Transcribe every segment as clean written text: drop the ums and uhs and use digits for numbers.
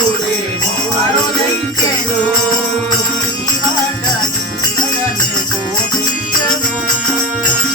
దేవుడేమో అరుదించెను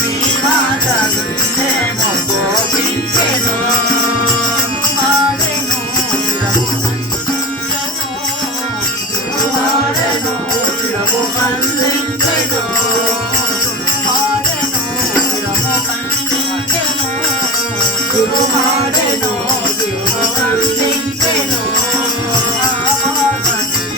నీ మాట వినేమో కోపించెను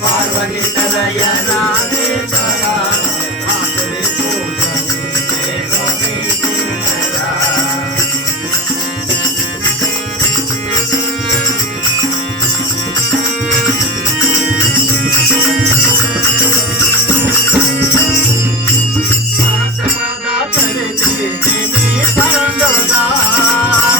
పార్వతి తనయనా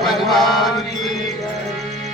भगवान की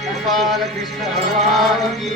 गोपाल कृष्ण भगवान की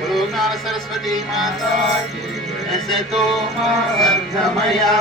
बोलो सरस्वती माता की ऐसे तो सद्गमया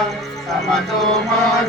समतो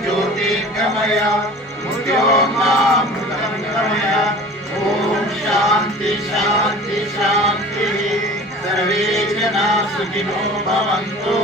ज्योतिर्गमया मृत्योर्मामृतंगमया ओम शांति शांति शांति सर्वे जना सुखिनो भवन्तु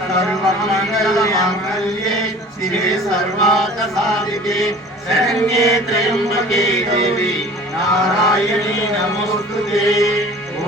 सर्वमंगलमांगल्ये शिवे सर्वार्थसाधिके शरण्ये त्र्यंबके देवी नारायणी नमोस्तुते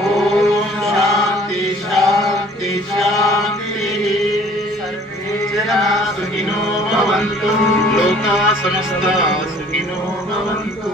ओम शांति शांति शांति सर्वे जना सुखिनो भवन्तु लोका समस्ता सुखिनो भवन्तु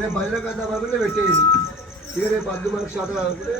रे बल्ले कथा बल्ले बैठे ये रे 10 मनకు శాతం అనుకుంటే